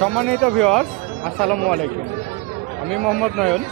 সম্মানিত ভিউয়ার্স, আসসালামু আলাইকুম। আমি মোহাম্মদ নয়ন,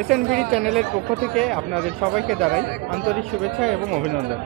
এসএনবিডি চ্যানেলের পক্ষ থেকে আপনাদের সবাইকে জানাই আন্তরিক শুভেচ্ছা এবং অভিনন্দন।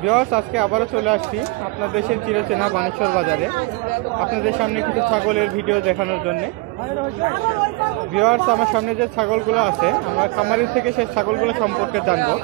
ভিউয়ার্স, আজকে আবারও চলে আসছি আপনার দেশের চিরচেনা বানেশ্বর বাজারে আপনাদের সামনে কিছু ছাগলের ভিডিও দেখানোর জন্যে। ভিউয়ার্স, আমার সামনে যে ছাগলগুলো আছে, আমরা খামারের থেকে সেই ছাগলগুলো সম্পর্কে জানবো।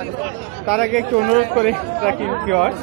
তার আগে একটু অনুরোধ করে রাখি ভিউয়ার্স,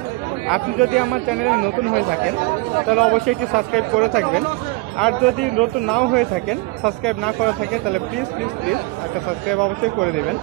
আপনি যদি আমার চ্যানেলে নতুন হয়ে থাকেন তাহলে অবশ্যই একটু সাবস্ক্রাইব করে থাকবেন। আর যদি নতুন নাও হয়ে থাকেন, সাবস্ক্রাইব না করা থাকে, তাহলে প্লিজ একটা সাবস্ক্রাইব অবশ্যই করে দেবেন।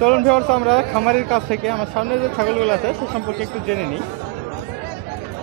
চলুন ভিউয়ার্স, আমরা খামারের কাছ থেকে আমার সামনে যে ছাগলগুলো আছে সে সম্পর্কে একটু জেনে নিই।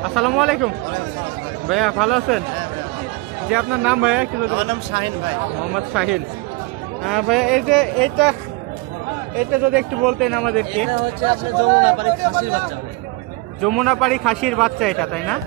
আসসালামু আলাইকুম ভাইয়া, ভালো আছেন? যে আপনার নাম ভাইয়া? কি? আমার নাম শাহিন ভাই। মোহাম্মদ শাহিন। ভাইয়া, এই যে এটা যদি একটু বলতেন আমাদেরকে। এটা হচ্ছে আপনার যমুনাপাড়ি খাসির বাচ্চা। যমুনাপাড়ি খাসির বাচ্চা এটা, তাই না?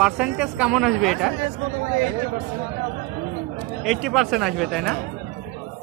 পার্সেন্টেজ কেমন আসবে এটা? 80% আসবে, তাই না?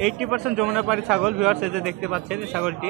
80% যমুনাপাড়ি ছাগল। ভিউয়ার্স, এই যে দেখতে পাচ্ছেন এই ছাগলটি,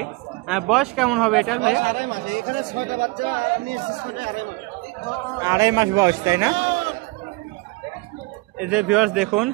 বয়স কেমন হবে এটা ভাইয়া? 2.5 মাস। এখানে 6টা বাচ্চা, আমি 2.5 মাস। 2.5 মাস বয়স, তাই না? এই যে ভিউয়ার্স দেখুন,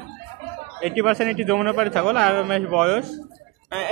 80% এটি যমুনাপাড়ি ছাগল, 2.5 মাস বয়স।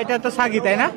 এটা তো সাগি, তাই না?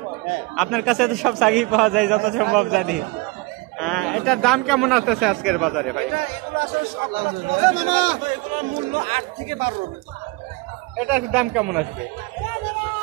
আপনার কাছে তো সব সাগি পাওয়া যায় যত সম্ভব জানি। এটার দাম কেমন আসতেছে আজকের বাজারে ভাই? এগুলো আসলে এগুলোর মূল্য 8 থেকে 12 রুপি। এটার দাম কেমন আসবে?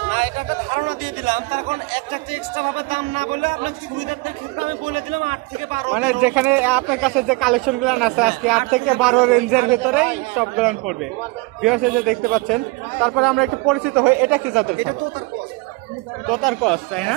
না, এটা একটা ধারণা দিয়ে দিলাম, তার কারণ একটা এক্সট্রা ভাবে দাম না বলে আপনার সুবিধার্থের ক্ষেত্রে আমি বলে দিলাম 8 থেকে 12। মানে যেখানে আপনার কাছে যে কালেকশন গুলো আছে আজকে 8 থেকে 12 রেঞ্জের ভিতরেই সবগুলো পড়বে। ভিউয়ার্স, এই যে দেখতে পাচ্ছেন। তারপরে আমরা একটু পরিচিত হই, এটা কি জাতের? এটা তোতার ক্রস। তোতার ক্রস, তাই না?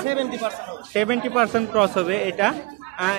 70% ক্রস হবে এটা।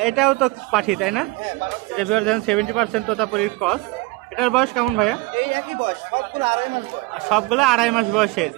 এটাও তো পাঠি, তাই না? যে ভিউয়ার্স দেখেন, 70% তোতাপুরির ক্রস। এটার বয়স কেমন ভাইয়া? এই একই বয়স, সবগুলো 2.5 মাস বয়স। সবগুলো 2.5 মাস বয়সের।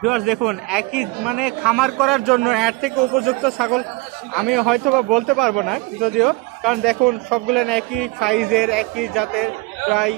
ভিউয়ার্স দেখুন, একই মানে খামার করার জন্য এর থেকে উপযুক্ত ছাগল আমি হয়তো বা বলতে পারবো না যদিও, কারণ দেখুন সবগুলো একই সাইজের, একই জাতের, প্রায়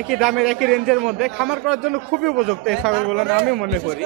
একই দামের, একই রেঞ্জের মধ্যে খামার করার জন্য খুবই উপযুক্ত এই ছাগলগুলো আমি মনে করি।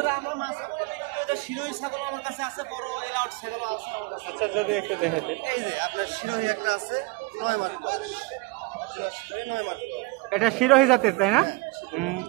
শিরোহী ছাগল আমার কাছে আছে, বড় এলাউট ছাগল আছে আমার কাছে। আচ্ছা, যদি একটু দেখাতে। এই যে আপনার শিরোহী একটা আছে, 9 মাস বয়স। 9 মাস। এটা শিরোহী জাতের, তাই না?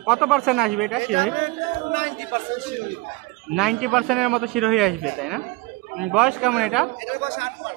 কত পার্সেন্ট আসবে এটা শিরোহী? 90% শিরোহী। 90% এর মতো শিরোহী আসবে, তাই না? বয়স কেমন এটা? এটার বয়স 8 মাস।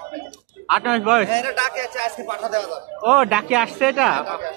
8 মাস বয়স। হ্যাঁ, এটা ডাকে আছে, আজকে পাঠা দেওয়া যাবে। ও, ডাকে আসছে, এটা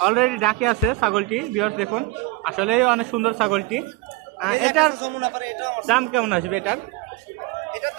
অলরেডি ডাকে আছে ছাগলটি। ভিউয়ার্স দেখুন, আসলেই অনেক সুন্দর ছাগলটি। এটার দাম কেমন আসবে? এটার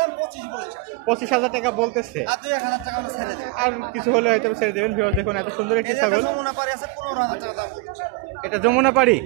দাম 25 বলছে। 25,000 টাকা বলতেছে। আর 2-1000 টাকা আমরা ছেড়ে দেব। আর কিছু হলে হয়তো ছেড়ে দেবেন। ভিউয়ার্স দেখুন, এত সুন্দর একটি ছাগল। যমুনাপাড়ি আছে, 15,000 টাকা দাম বলছে। এটা যমুনাপাড়ি।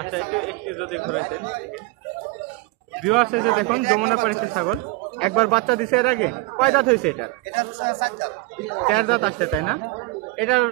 আচ্ছা, একটু যদি ঘুরাইতেন। ভিউয়ার্স, এই যে দেখুন যমুনাপাড়িতে ছাগল, একবার বাচ্চা দিছে এর আগে। কয় দাঁত হয়েছে এটা? এটা 4 দাঁত। 4 দাঁত আসছে, তাই না? এটার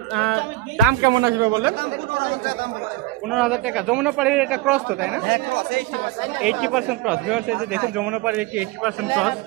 দাম কেমন আসবে বললেন? 15,000 টাকা দাম বলছে। 15,000 টাকা। যমুনাপাড়ির এটা ক্রস তো, তাই না? হ্যাঁ, ক্রস 80%। 80% ক্রস। ভিউয়ার্স, এই যে দেখুন যমুনাপাড়ির এটি 80% ক্রস।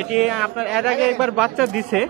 এটি আপনার এর আগে একবার বাচ্চা দিছে,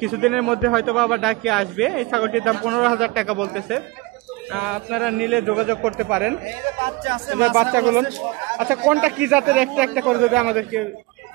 কিছুদিনের মধ্যে হয়তো বা আবার ডাকিয়ে আসবে। এই ছাগলটির দাম 15,000 টাকা বলতেছে। আপনারা নিলে যোগাযোগ করতে পারেন। এই যে বাচ্চা আছে, বাচ্চাগুলো আচ্ছা, কোনটা কি জাতের একটা একটা করে যদি আমাদেরকে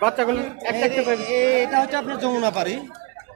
বাচ্চাগুলো একটা একটা করে। এটা হচ্ছে আপনার যমুনাপাড়ি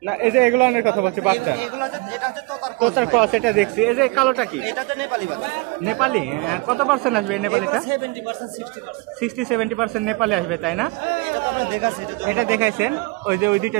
না, এই যে এগুলো অনেক কথা বলছি বাচ্চা। এগুলো হচ্ছে, এটা হচ্ছে তোতার ক্রস, এটা দেখছি। এই যে কালোটা কি? এটা হচ্ছে নেপালি বাচ্চা। নেপালি। কত পার্সেন্ট আসবে এই নেপালিটা? 70% 60%। 60-70% নেপালি আসবে, তাই না? এটা তো আপনি দেখাচ্ছি, এটা দেখাইছেন, ওই যে ওই দুইটা।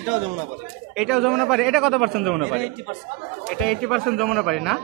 এটাও যমুনাপাড়ি। এটাও যমুনাপাড়ি। এটা কত পার্সেন্ট যমুনাপাড়ি? 80%। এটা 80% যমুনাপাড়ি না?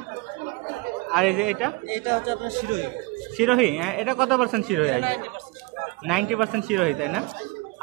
আর এই যে এটা হচ্ছে আপনার শিরোহী। শিরোহী। এটা কত পার্সেন্ট শিরোহী আসবে? 90% শিরোহী, তাই না?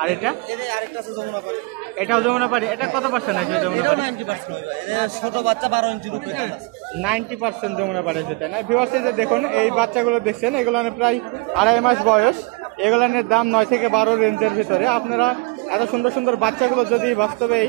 আর এটা? আরেকটা আছে যমুনাপাড়ি। এটাও যমুনাপাড়ি। এটা কত পার্সেন্ট আসবে যমুনাপাড়ি? 90% হবে। এটা ছোট বাচ্চা 12 ইঞ্চির উপরে আছে। 90% যমুনাপাড়ি আসবে, তাই না? ভিউয়ার্স, এই যে দেখুন এই বাচ্চাগুলো দেখছেন, এগুলো প্রায় 2.5 মাস বয়স। এগুলোর দাম 9 থেকে 12 রেঞ্জের ভিতরে। আপনারা এত সুন্দর সুন্দর বাচ্চাগুলো যদি বাস্তবেই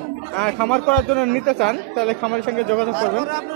খামার করার জন্য নিতে চান, তাহলে খামারের সঙ্গে যোগাযোগ করবেন। আপনি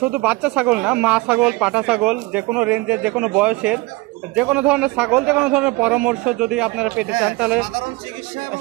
শুধু বাচ্চা ছাগল না, মা ছাগল, পাটা ছাগল, যে কোনো রেঞ্জের, যে কোনো বয়সের, যে কোনো ধরনের ছাগল, যে কোনো ধরনের পরামর্শ যদি আপনারা পেতে চান, তাহলে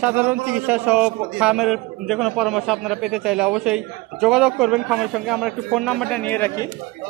সাধারণ চিকিৎসা সহ খামারের যে কোনো পরামর্শ আপনারা পেতে চাইলে অবশ্যই যোগাযোগ করবেন খামারের সঙ্গে। আমরা একটু ফোন নাম্বারটা নিয়ে রাখি।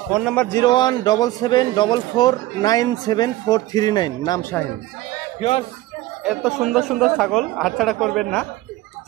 Phone number 017744974439। নাম শাহিন। ভিউয়ার্স, এত সুন্দর সুন্দর ছাগল হাতছাড়া করবেন না।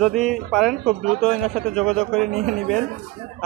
যদি পারেন খুব দ্রুত এনার সাথে যোগাযোগ করে নিয়ে নেবেন।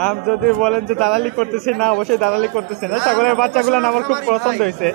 আর যদি বলেন যে দালালি করতেছি, না অবশ্যই দালালি করতেছি না, ছাগলের বাচ্চাগুলো না আমার খুব পছন্দ হয়েছে।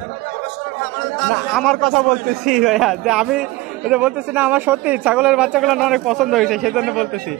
না আমার কথা বলতেছি ভাইয়া, যে আমি এটা বলতেছি না, আমার সত্যি ছাগলের বাচ্চাগুলো না অনেক পছন্দ হয়েছে, সেই জন্য বলতেছি।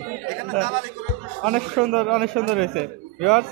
অনেক সুন্দর, অনেক সুন্দর হয়েছে ভিউয়ার্স।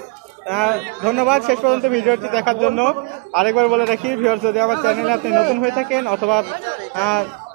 ধন্যবাদ শেষ পর্যন্ত ভিডিওটি দেখার জন্য। আরেকবার বলে রাখি ভিউয়ার্স, যদি আমার চ্যানেলে আপনি নতুন হয়ে থাকেন অথবা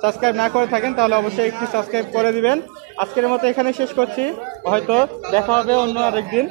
সাবস্ক্রাইব না করে থাকেন তাহলে অবশ্যই একটু সাবস্ক্রাইব করে দিবেন। আজকের মতো এখানে শেষ করছি, হয়তো দেখা হবে অন্য আরেকদিন।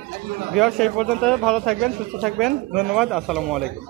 ভিউয়ার্স, সেই পর্যন্ত ভালো থাকবেন, সুস্থ থাকবেন। ধন্যবাদ, আসসালামু আলাইকুম।